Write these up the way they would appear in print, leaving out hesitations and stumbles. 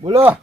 બોલો.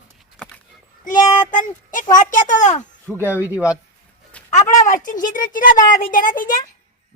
લે તન એક વાત કહેતો તો. શું કહેવી હતી વાત? આપણા વસ્તી ચિત્ર ચિરા દાડા થઈ જાય થઈ જાય.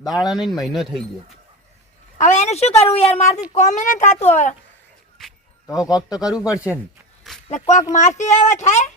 દાડાને મહિનો થઈ ગયો. હવે એનું શું કરવું યાર, મારથી કોમ ન થાતું હવે. તો કોક તો કરવું પડશે ને. એટલે કોક મારથી હવે થાય.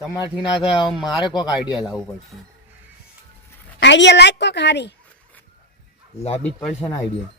તમારથી ના થાય, હવે મારે કોક આઈડિયા લાવવું પડશે. આઈડિયા લાઈક કોક હારી લાવવી જ પડશે ને આઈડિયા.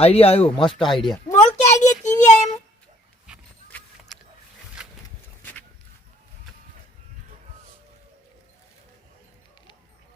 આઈડિયા આવ્યો, મસ્ત આઈડિયા. બોલ કે આઈડિયા ચીવી એમ.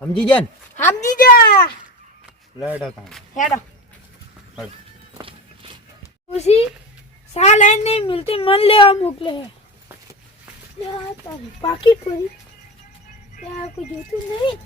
સમજી ગયા ને? સમજી જા. લેટ હતા. હેડો ઉસી સા લાઈન નહીં મિલતી, મન લેવા મોકલે હે. યાર તારી પાકી પડી ત્યાં કોઈ જોતું નહીં.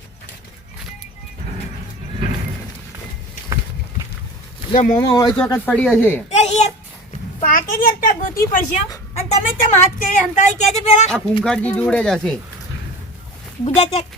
એટલે મોમાં હોય ચોકટ પડી હશે. એ યાર પાકે યાર તા ગોતી પડશે. અને તમે તેમ હાથ કરી હંતાઈ કહેજો પેલા. આ ફૂંકાજી જોડે જ હશે. ગુજરાત એક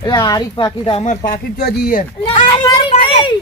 એટલે આરી પાકીટ અમાર પાકીટ જો જઈએ. લારી પાકી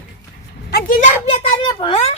અને જિલ્લા રૂપિયા તારે ભણા.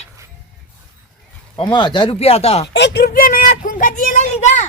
અમાર 1000 રૂપિયા હતા. 1 રૂપિયા નહીં, આ ખુંખાજી લઈ લીધા.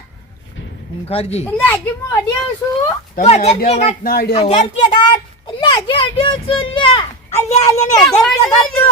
ફૂંકાજી એટલે આજે હું અડ્યો છું. તમે આઈડિયા વાત ના આઈડિયા 1000 રૂપિયા કાઢ. એટલે આજે અડ્યો છું લ્યા. અલ્યા અલ્યા ને 1000 રૂપિયા કાઢજો.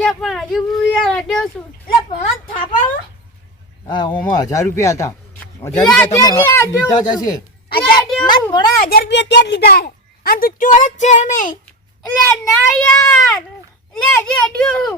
લે પણ આજે હું યાર અડ્યો છું. એટલે ભણા થાપા. હા ઓમાં 1000 રૂપિયા હતા. 1000 રૂપિયા તમે લીધા જ હશે. મત ભણા 1000 રૂપિયા ત્યાં જ લીધા હે. અને તું ચોર જ છે અમે. એટલે ના યાર, એટલે આજે અડ્યો.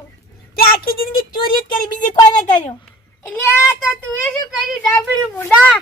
તે આખી જિંદગી ચોરી જ કરી, બીજી કોઈ ન કર્યું. એટલે આ તો તું એ શું કર્યું ડાબડી મુંડા?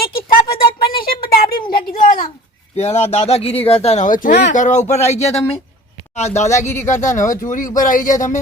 એક કિસ્સા પર દત પણ છે, ડાબડી મુંડા કીધું હતા. પેલા દાદાગીરી કરતા ને હવે ચોરી કરવા ઉપર આવી ગયા તમે. આ દાદાગીરી કરતા ને હવે ચોરી ઉપર આવી ગયા તમે.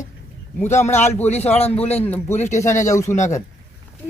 હું તો હમણાં હાલ પોલીસ વાળાને બોલાઈને પોલીસ સ્ટેશને જાઉં છું. ના કર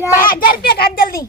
1000 રૂપિયા કાઢ જલ્દી.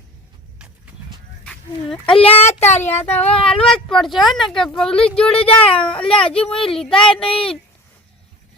અલ્યા તારી આ તો હવે હાલવા જ પડશે ને કે પોલીસ જોડે જાય. અલ્યા હજી મને લીધા નહીં.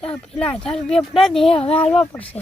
પેલા 1000 રૂપિયા પડે ને હવે હાલવા પડશે.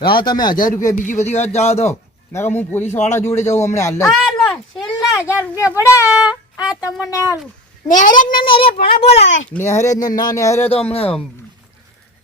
હા તમે 1000 રૂપિયા બીજી બધી વાત જવા દો. ના હું પોલીસ વાળા જોડે જાઉં હમણાં હાલ. હાલો છેલ્લા 1000 રૂપિયા પડ્યા. આ તમને હાલું નેહરે ને નેહરે ભણા બોલાવે. નેહરે જ ને ના નેહરે તો હમણાં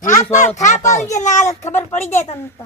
પોલીસ વાળા થાપ આવી જાય ના હાલત ખબર પડી જાય તમને તો.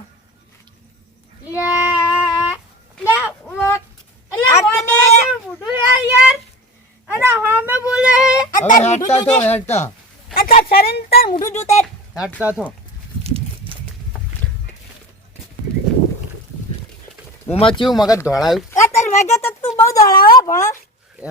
મગજ ધોળાયું.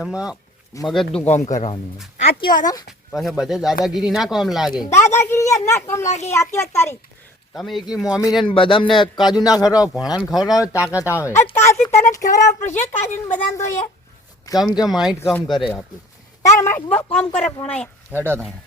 એમાં મગજ નું કામ કરવાનું. પછી બધે દાદાગીરી ના કામ લાગે. દાદાગીરી ના કામ લાગે. આતી વાત તારી. તમે એકી મમ્મી ને બદામ ને કાજુ ના ખવડાવો, ભણા ને ખવડાવો તાકાત આવે. કાલથી તને જ ખવડાવવા પડશે. કાજુ ને બદામ તો યાર કેમ કે માઇન્ડ કામ કરે આપણું. તાર માઇન્ડ બહુ કામ કરે ભણાય. હેડો તારે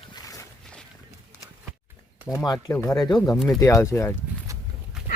મમ્મા આટલે ઘરે જો ગમે તે આવશે આજ.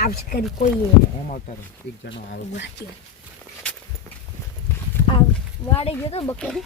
આવશે કરી કોઈ મમ્મા કરે એક જણો આવે. આવ વાડે ગયો તો બકરી.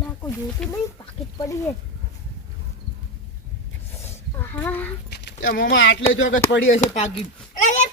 લાકો જોતું નહીં, પાકીટ પડી છે. આહા એ મમ્મા આટલે ચોક જ પડી હશે પાકીટ. અરે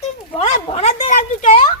તું ભણા દે રાખજો કયો.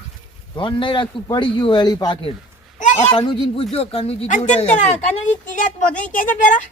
ધોન નહીં રાખતું, પડી ગયું વેળી પાકીટ. આ કનુજી ને પૂછજો, કનુજી જોડે હશે. કનુજી ચીજાત બધે કેજો પેલા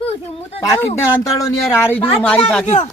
શું થયું. હું તો પાકીટ ને અંતાળો ને યાર આરી જો મારી પાકીટ.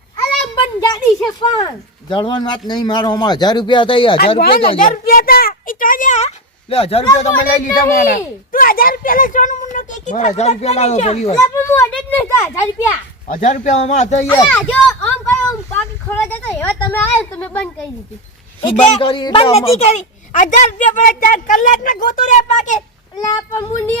અરે બન જાડી છે પણ જળવાની વાત નહીં. મારો આમાં 1000 રૂપિયા હતા. 1000 રૂપિયા 1000 રૂપિયા હતા. ઈ તો જા લે 1000 રૂપિયા તમે લઈ લીધા મારા. તું 1000 રૂપિયા લે સોનું મુન્નો કે કી. 1000 રૂપિયા લાવો પેલી વાર. લે પણ હું અડે જ નહીં કા 1000 રૂપિયા. 1000 રૂપિયા આમાં હતા યાર. અરે જો આમ કયો પાકી ખોરા જતો એવા તમે આયા તમે બંધ કરી દીધી. બંધ કરી એટલે બંધ નથી કરી. 1000 રૂપિયા પર 4 કલાક ના ગોતો રે પાકે. લે પણ મુંડી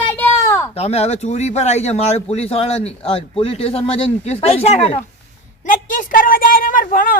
આડ્યો. તમે હવે ચોરી પર આવી જાય. મારે પોલીસ વાળા પોલીસ સ્ટેશન માં જઈને કેસ કરી પૈસા કાઢો ને કેસ કરવા જાય ને માર ભણો.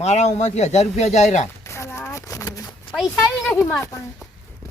મારા ઉમાંથી 1000 રૂપિયા જાય રા. પૈસા બી નથી માર પાસે.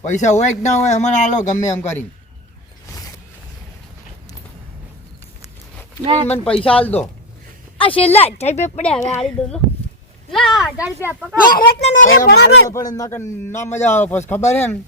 પૈસા હોય કે ના હોય અમને આલો ગમે એમ કરી. મને પૈસા આલ દો. આ છેલ્લા 1000 રૂપિયા પડ્યા હવે આલી દો. લા 1000 રૂપિયા પકડો. નેરેક ને નેરે ભણાવા પણ ના મજા આવે પછી ખબર હે ને.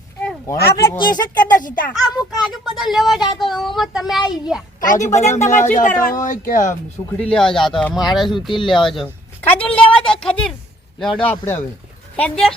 આપણે કેસ જ કરતા સીધા. આ હું કાજુ બદામ લેવા જાતો ઓમાં તમે આવી ગયા. કાજુ બદામ તમારે શું કરવાનું હોય કે સુખડી લેવા જાતો. મારે શું તીલ લેવા જાવ. ખજૂર લેવા દે ખજૂર. લેડો આપણે હવે હેડજો.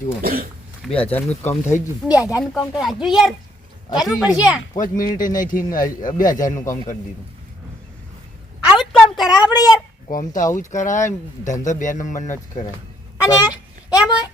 જુઓ 2000 નું કામ થઈ ગયું. 2000 નું કામ કર આજુ યાર. કરવું પડશે. 5 મિનિટ નહીં થી 2000 નું કામ કરી દીધું. આવું જ કામ કોમ તો આવું જ કરાય ને, ધંધો 2 નંબરનો જ કરાય. અને એમાં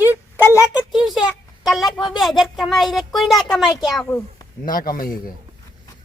હજુ કલાક જ થયું છે. કલાકમાં 2000 કમાઈ લે, કોઈ ના કમાય કે આપણું ના કમાઈ શકે.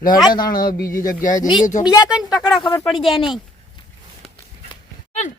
લડે તાણ હવે બીજી જગ્યાએ જઈએ છો. બીજા કોઈને પકડો, ખબર પડી જાય નહીં.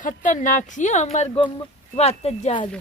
ખતરનાક છે અમાર ગામમાં, વાત જ જા દો.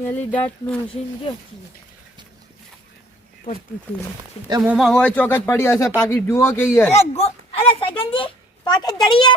મેલી દાંત નો હસીન ગયો પડતી થઈ. એ મોમાં હોય ચોકત પડી હશે, પાકીટ જુઓ કે યાર. અરે સગનજી, પાકેટ જડીએ.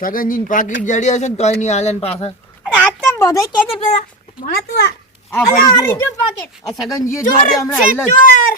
સગનજીન પાકીટ જડી હશે ને તોય નહીં હાલે ને પાછા. અરે આજ તો બધે કે છે પેલા ભણા તું આ અરે ભાઈ આરી જુઓ. જો પાકેટ. આ સગનજીએ જ ચોર નોખે છે, હમણાં હાલ જ. ચોર.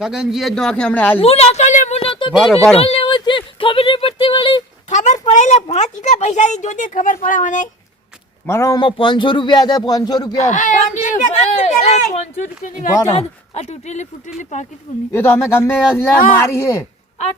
સગનજીએ જ નોખે હમણાં હાલ. મુના તો ભારો, ભારો. લેવો છે, ખબર નહીં પડતી વળી. ખબર પડે લે ભણા કેટલા પૈસા ની જોતી ખબર પડે મને. મારા ઓમાં 500 રૂપિયા હતા, 500 રૂપિયા. 500 રૂપિયાની વાત વાહ. યાદ. આ તૂટેલી ફૂટેલી પાકીટ કોની? એ તો અમે ગમે ત્યાં લે મારી હે. આ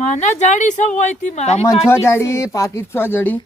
માના જાડી સબ હોય થી મારી તમને છ પાકીટ જડી, પાકીટ 6 જડી.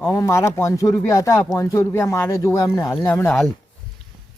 હવે મારા 500 રૂપિયા હતા, 500 રૂપિયા મારે જોવે એમને હાલ ને હમણાં હાલ.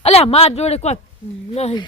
અલ્યા માર જોડે કોઈ નહીં.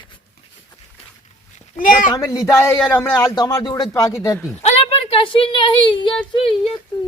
લે તો તમે લીધા હે યાર હમણાં હાલ, તમારી જોડે જ પાકીટ હતી. અલ્યા પણ કશી નહીં યાર, શું યાર તું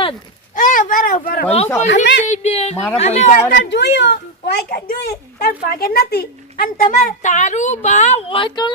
યાર એ બરાબર પૈસા પૈસા દઈ દે. મારા અમે પૈસા ઓય જોયું ઓય કા જોયું તાર પાકેટ નથી અને તમારે તારું બા ઓય કણ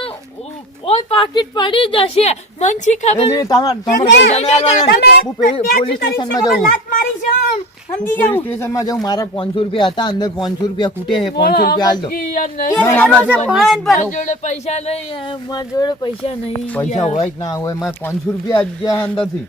ઓય પાકીટ પડી જશે મન શી ખબર. તમારે પૈસા નહીં આલવાના ને? હું પોલીસ સ્ટેશનમાં જાઉં. લાત મારી છે આમ. સમજી પોલીસ જાઉં સ્ટેશનમાં જાઉં. મારા 500 રૂપિયા હતા, અંદર 500 રૂપિયા ખૂટે છે, 500 રૂપિયા હાલ દો. યાર કે નહીં. ના, ના, એનો છે ના, ભણાન પર મારા જોડે પૈસા નહીં, મારા જોડે પૈસા નહીં પૈસા યાર. હોય કે ના હોય, મારે 500 રૂપિયા જ ગયા અંદરથી.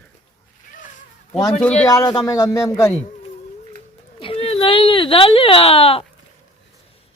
500 રૂપિયા આલો તમે ગમે એમ કરી. નહીં લીધા લ્યા,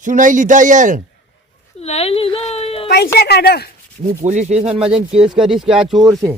શું નહીં લીધા યાર? નહીં લીધા યાર. પૈસા કાઢો. હું પોલીસ સ્ટેશનમાં જઈને કેસ કરીશ કે આ ચોર છે.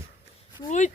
હું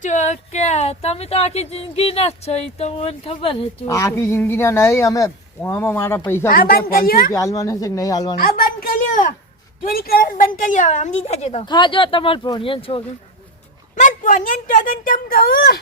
કે તમે તો આખી જિંદગી ના જ છો, ઈ તો મને ખબર છે ચોર. આખી જિંદગીના નહીં અમે આમાં મારા પૈસા આ ખૂટે, બંધ 500 કર્યો? રૂપિયા હાલવાના છે કે નહીં હાલવાના? આ બંધ કરી લ્યો. ચોરી કરે બંધ કરી લ્યો. સમજી જાજો તો ખાજો તમાર ભણ્યા છોકરી. મત પોન્યન ચોગન તમ કહું.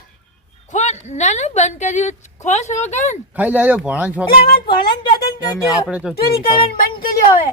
ખો ના ના બંધ કર્યું ખોશ વગર. ખાઈ લેજો ભણા એટલે છોકરા. મત પોન્યન ચોગન એમને તો આપણે તો ચોરી ચોરી કરવાનું બંધ કરી લ્યો હવે.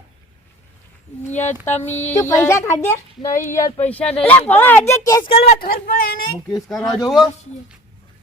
યાર તમે તું પૈસા કાઢ દે. નહીં યાર પૈસા નહીં એટલે ભણા લીધા. આજે કેસ કરવા ખબર પડે એને. હું કેસ કરવા જોવો.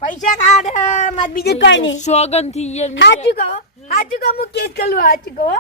પૈસા કાઢ મત બીજું કઈ નહીં. સોગન થી યાર સાચું કહો. સાચું કહો હું કેસ કરું. સાચું કહો.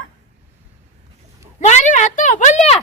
મારી વાત તો ભલ્યા.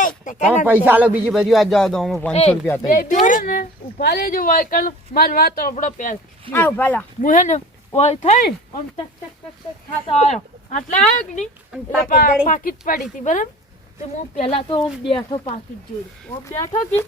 એ તમે પૈસા આલો, બીજી બધી વાત જાવ તો અમે 500 રૂપિયા હતા. બે ને ઉભા લેજો વાયકલ મારી વાત આપણો પેલ. આવ ભલા. હું હે ને ઓય થઈ આમ ટક ટક ટક ટક ખાતો આવ્યો. આટલા આવ્યો કે નહીં? એટલે પાકીટ જડી. પાકીટ પડી હતી બરાબર. તો હું પેલા તો આમ બેઠો પાકીટ જોઈ. આમ બેઠો કે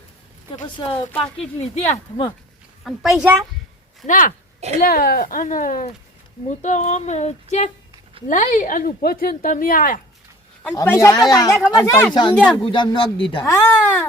પછી પાકીટ લીધી હાથમાં. અને પૈસા ના એટલે અને હું તો આમ ચેક લઈ અને ઉભો થયો ને તમે આયા. અને અમે પૈસા તો આયા કાઢ્યા અને ખબર છે પૈસા અંદર ગુજામ નાખ દીધા. હા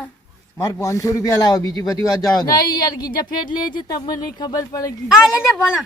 મારે 500 રૂપિયા લાવો, બીજી બધી વાત જાવ તો. નહીં યાર ગીજા ફેટ લેજે તમને નહીં ખબર પડે ગીજા. આ લેજે ભલા.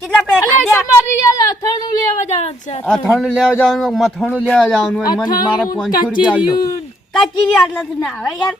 કેટલા પૈસા અલા કાઢ્યા? તમારે યાર અથાણું લેવા જવાનું છે. અથાણું લેવા જવાનું, મથાણું લેવા જવાનું હોય, મને મારા 500 રૂપિયા આલો. કચરિયું. કચીરી આટલાથી ના આવે યાર.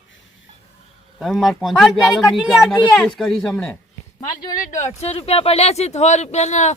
તમે મારા 500 રૂપિયા આલો, કચરી નહીં આવતી તો હે. કેસ કરીશ હમણે. મારી જોડે 150 રૂપિયા પડ્યા છે. 100 રૂપિયાના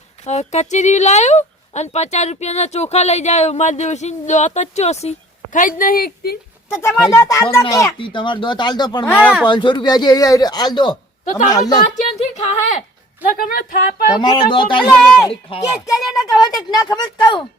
કચરી લાવ્યું અને 50 રૂપિયાના ચોખા લઈ જાય. મારી દોશી દોત જ ચોસી ખાઈ જ નહીં એકતી. તો તમારે દોત આલ દો કે? ઈ તમારે દોત આલ દો, પણ મારા 500 રૂપિયા જે એ આલ દો. તો અમે હાલ તારું જ. પાચનથી ખાહે. ને કમરે થાપા તમારા ખોટા દોત આલ ખોટા. દો, ઘડીક ખાવા. કેસ કર્યો ના કહો તો ના ખબર કહું.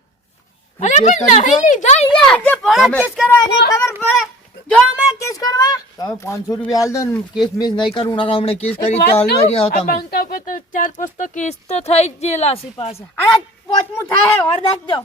હું અરે કેસ પણ કરીશ નહીં લીધા યાર. જે ભલા તમે- કેસ કરવા એને ખબર પડે. જો અમે કેસ કરવા તમે 500 રૂપિયા આલ દો ને, કેસ મિસ નહીં કરું ના હમણે કેસ એક કરી વાત તો કહું? હલવાઈ રહ્યા આ તમે. બંકા પર તો 4-5 તો કેસ તો થઈ જ ગયેલા છે પાછા. અને પોચમું થાય ઓર નાખજો.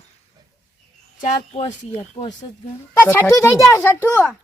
4-5 યાર 5 જ ગણો. તો છઠ્ઠું થઈ જાય છઠ્ઠું.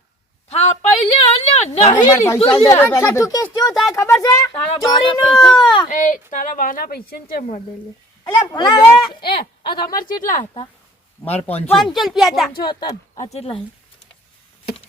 થાપાઈ લે અલ્યો તમારા નહીં પૈસા લીધું લે. યાર. અને છઠ્ઠું કેસ કેવું થાય ખબર છે? તારા ચોરીનું. બાના પૈસા એ તારા બાના પૈસા ને ચમ મળે લે. એટલે ભલા હવે એ આ તમારે કેટલા હતા? મારે 500 500 રૂપિયા હતા. 500 હતા ને? આ કેટલા હે?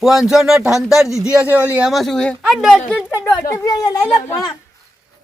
500 નો ઠંતર દીધી હશે ઓલી, એમાં શું છે? આ 150 રૂપિયા લઈ લે ભલા.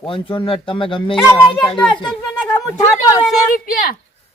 500 નો તમે ગમે એટલે અહીંયા લઈ લે હંતાડી 150 હશે. રૂપિયા ના ગામું થાપો 900 રૂપિયા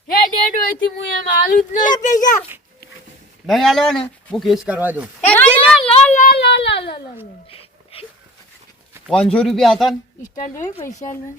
હે ડેડ હોય થી હું એમ આલું જ લે પૈસા. નહીં આલો ને, હું કેસ કરવા જાઉં. નહીં. લા 500 રૂપિયા હતા ને, સ્ટાઇલ જોઈ પૈસા લે.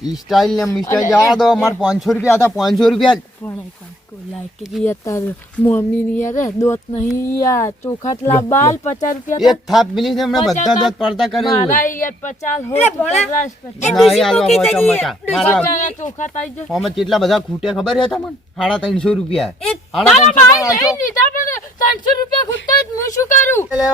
ઈ સ્ટાઇલ ને મિસ્ટાઇલ જવા દો. અમારે 500 રૂપિયા હતા, 500 રૂપિયા. પણ એક વાત કહું, લાઈક કે યાર તાર મમ્મી ની યાર દોત નહીં યાર ચોખાટ લા બાલ 50 રૂપિયા એક થાપ મિલી ને હમણાં બધા દોત પડતા કરે એવું. મારા યાર 50 હો એટલે ભોળા, 50 નહીં આલવા હોય તો મચા. મારા ચોખાટ આવી જાય અમે કેટલા બધા ખૂટ્યા ખબર છે તમને? 350 રૂપિયા. એક 350 ભાઈ આલશો. નહીં લીધા પણ 300 રૂપિયા ખૂટતા જ હું શું કરું? એટલે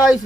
ભાઈ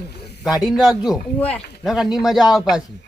ગાડીને રાખજો, ઓય નકર ની મજા આવે પાછી.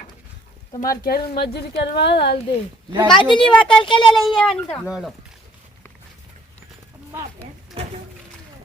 તમારે ઘેર મજૂરી કરવા હાલ દે. લે આવજો. બાજુની વાતલ કે લઈ આવવાની તો લો, લો.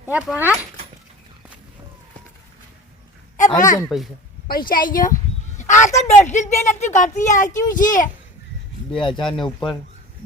હે ભણા એ આઈ ભણા જાય ને પૈસા. પૈસા આવી ગયો. આ તો 150 રૂપિયા નથી ઘરથી આવ્યું છે. 2000 ને ઉપર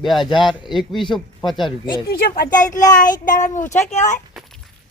2150 રૂપિયા. 150 એટલે આ એક દાડામાં ઓછા કહેવાય.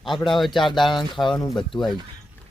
આપણે હવે 4 દાણા ખાવાનું બધું આવી.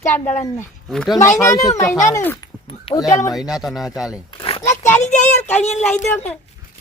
4 દાડાના હોટલમાં ખાવું છે તો મહિનાનું ખાવ. હોટલમાં મહિના તો ના ચાલે. એટલે ચાલી જાય યાર કરિયર લાવી દો કે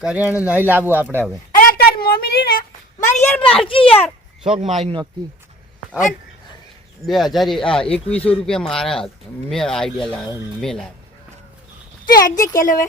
કરિયાણું નહીં લાવવું આપણે હવે. અરે તાર મમ્મી રી ને મારી યાર બારકી યાર શોખ મારી નોખતી. 2100 રૂપિયા મારા મેં આઈડિયા લાવ્યો, મેં લાવ્યો. તે આજે કે લેવે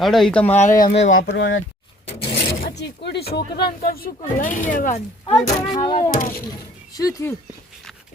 હડો એ તો મારે અમે વાપરવાના. આ ચીકુડી છોકરાને કરશું કે લઈ લેવાનું ઓ જણાવી શું થયું?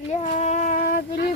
લ્યા પેલી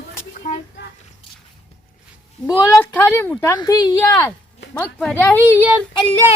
બોલો ખાલી મુઠામથી યાર મગ ભર્યા હી યાર. એટલે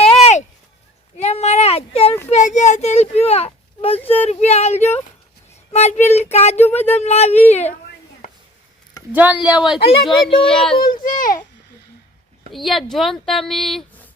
એટલે મારા 1000 રૂપિયા છે તેલ પીવા 200 રૂપિયા આલજો. મારી પેલી કાજુ બદામ લાવી હે. જોન લેવાય તો એટલે જોન બે યાર બોલશે યાર જોન તમે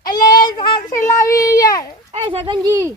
એટલે સાક્ષી લાવી યાર. એ સગનજી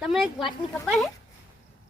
તમને એક વાતની ખબર હે?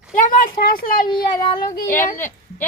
એટલે મારે છાસ લાવી યાર આલો કે યાર.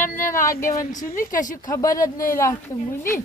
એમને આગેવાન શું નહીં કશું ખબર જ નહીં રાખતું મુની.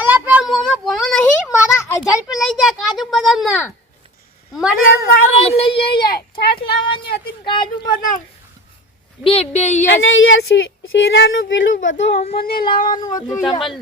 અલા પે મોમાં ભણો નહીં મારા 1000 રૂપિયા લઈ જાય કાજુ બદામ ના. મને મારે લઈ જાય છાસ લાવવાની હતી ને કાજુ બદામ બે યાર અને યાર શીરાનું પેલું બધું અમને લાવવાનું હતું યાર.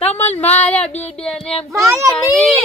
તમન માર્યા બે ને એમ મારે નહીં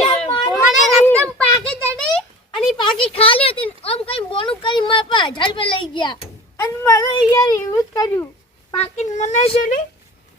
મને રસ્તમ પાકી ચડી અને પાકી ખાલી હતી ને આમ કઈ બોલું કરી માર પર 1000 રૂપિયા લઈ ગયા અને મને યાર એવું જ કર્યું પાકી મને જેલી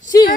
સી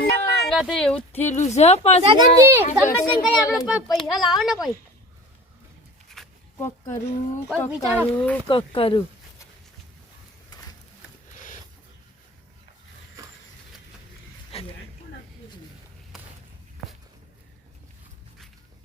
ગાતે એવું થેલું છે પાછું. દાદાજી તમે તેમ કઈ આપણે પર પૈસા લાવો ને કોઈ કોક કરું કોઈ કોક વિચારો. કરું કોક કરું.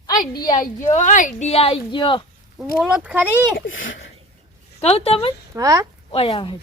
આઈડિયા આઈ ગયો બોલો જ ખરી કહું તમે હા ઓય આવે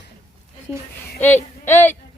એ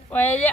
ઓય લે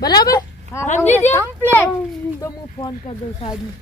બરાબર સમજી ગયા કમ્પ્લીટ. તો હું ફોન કરી દઉં સાજી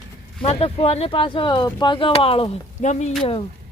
મારે તો ફોન ને પાછો પગ વાળો હોય ગમી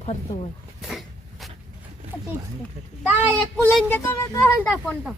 ફરતો હોય. તારા એક લઈને જતો નતો હલતા ફોન તો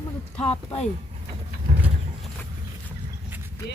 મને થાપાઈ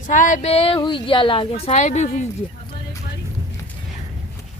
સાહેબે હુઈ ગયા લાગે સાહેબે હુઈ ગયા.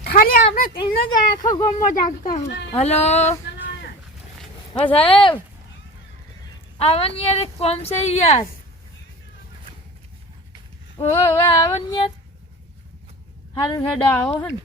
ખાલી આપણે ત્રણ જ આખો ગામમાં જાગતા હોય. હલો હા સાહેબ આવન યાર એક કોમ છે યાર. ઓ આવન યાર હારું હેડ આવો હે ને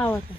આવો તો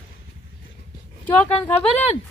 ચોકન ખબર હે ને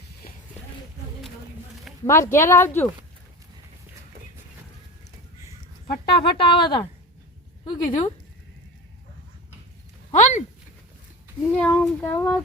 માર ઘેર આવજો ફટાફટ આવો તા. શું કીધું હન એટલે આમ કહેવા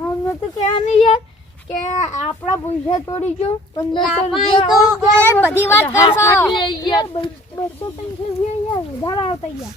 આમ નતું કહેવાનું યાર કે આપણા પૈસા તોડી ગયો 1500 બધી વાત કરશો. 200-300 યાર વધારે આવતા યાર.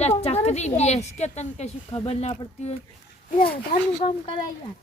લે ચકરી બેસ કે તને કશું ખબર ના પડતી હોય. વધારનું કામ કરાય યાર.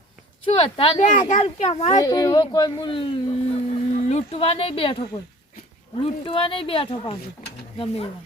શું હતા 2000 રૂપિયા મારે એવો કોઈ હું લૂંટવા નહીં બેઠો કોઈ લૂંટવા નહીં બેઠો પાછો ગમે એવા.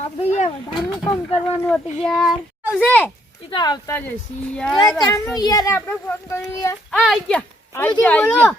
આપણે યાર વધારનું કામ કરવાનું હતું યાર. આવશે એ તો આવતા જ હશે યાર. ચાનું યાર આપણે ફોન કર્યું યાર. આઈ ગયા આઈ ગયા આઈ બોલો. ગયા.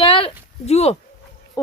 યાર જુઓ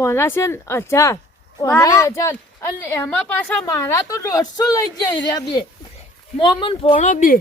ઓના છે ને 1000 ઓના 1000 અને એમાં પાછા મારા તો 150 લઈ જાય રહ્યા બે મોમન ભણો બે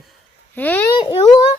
હે એવું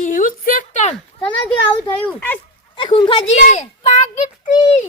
એવું જ છે કામ. તનાથી આવું થયું એ ખુંખાજી પાકીટથી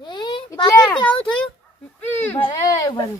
હે પાકીટથી આવું થયું બરાબર.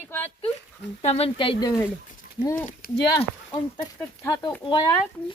એક વાત તું તમને કહી દઉં હેડો હું જ્યાં આમ તક તક થાતો ઓય આવ્યો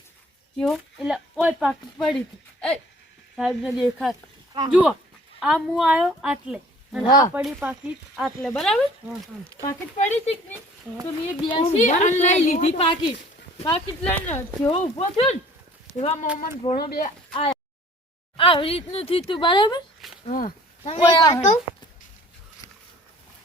જો એટલે ઓય પાક પડી હતી સાહેબને દેખાય. જુઓ આ હું આવ્યો આટલે અને આ પડી પાકીટ આટલે, બરાબર? પાકીટ પડી હતી કે નહીં? તો મેં બેસી અને લઈ લીધી પાકીટ. પાકીટ લઈને જેવો ઊભો થયો ને એવા મોમન ભણો બે આયા. આવી રીતનું થયું તું, બરાબર? તમે એક વાત કહું?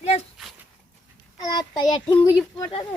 લે, અલા તૈયાર ઠીંગુજી પોટા ને.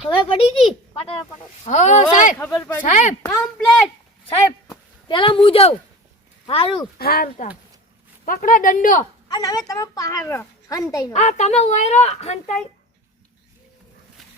ખબર પડી ગઈ? પટા. હા સાહેબ, ખબર પડી. સાહેબ કમ્પ્લીટ. સાહેબ પેલા હું જાઉં. હારું તા પકડો દંડો અને હવે તમે પહાડ હંતાઈ આ તમે વાયરો હંતાઈ.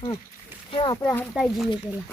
હા આપણે હંતાઈ જઈએ પેલા.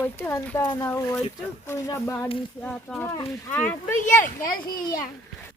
ઓછો હંતા ના ઓછો કોઈના બહારની છે. આ તો આપણું જ છે. આપણું યાર ઘર છે યાર.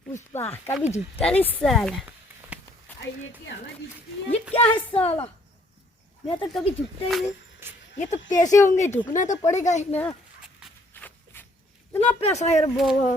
પુષ્પા કभी झुकता नहीं साला. ये क्या है साला? मैं तो कभी झुकता ही नहीं. ये तो पैसे होंगे, झुकना तो पड़ेगा ही ना. इतना पैसा यार बाबा.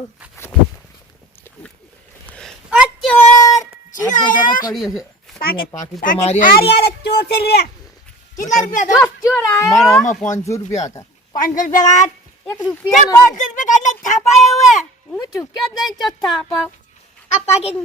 चोर આપણે પડી હશે પાકીટ તો મારી आ આવી. यार चोर चल रहा. कितना रुपया था? चोर आया. મારા આમાં 500 રૂપિયા હતા. 500 रुपया का 1 रुपया. 500 रुपया का એટલે છાપાયા हुआ. હું ચૂક્યા જ નહીં, ચો છાપાવ. આ પાકીટ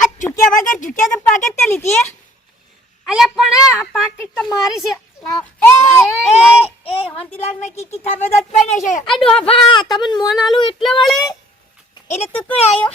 આ ચૂક્યા વગર ચૂક્યા તો પાકીટ તે લીધી હે. અલ્યા પણ આ પાકીટ તો મારી છે. એ હોંતીલાલ મે કી થાપે દત પડે છે. આ ડોફા તમને મોન આલુ એટલે વાળે એટલે તું કોઈ આયો.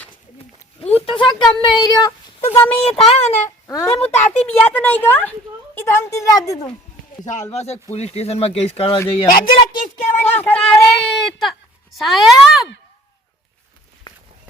હું તો સા ગમે રહ્યો. તું ગમે એ થાય ને તે હું તાતી બિયા તો નહીં ગયો. ઈ તો હમતી રાત દીધું. પૈસા હાલવા છે પોલીસ સ્ટેશનમાં કેસ કરવા જઈએ. બેજલા કેસ કરવાની ખરે. સાહેબ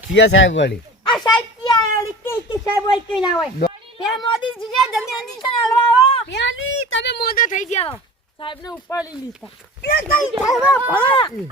કિયા સાહેબ વળી આ સાહેબ કી આયા કે સાહેબ હોય કે ના હોય. બે મોદી જીજા જલ્દી જલ્દી છે હાલવા આવો. બેની તમે મોદા થઈ ગયા. સાહેબને ઉપાડી લીધા. એ કઈ સાહેબ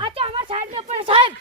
આચા અમાર સાહેબ ને પણ સાહેબ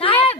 સાહેબ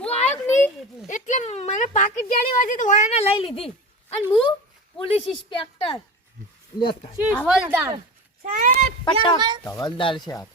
હું આયો નહીં એટલે મને પાકીટ જાળી વાજી તો વાયના લઈ લીધી અને હું પોલીસ ઇન્સ્પેક્ટર લેતા હવલદાર સાહેબ પટ્ટો હવલદાર છે આ.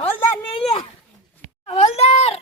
હવલદાર નહીં લે હવલદાર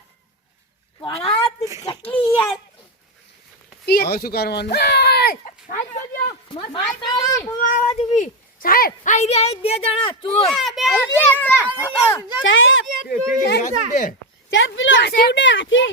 બડા તું ચકલી યાર. હવે શું કરવાનું? સાહેબ જોજો માતા બોલાવા દીવી. સાહેબ આ ઈરી બે જણા ચોર. સાહેબ પેલી યાદ દે. સાહેબ પેલો હાથી.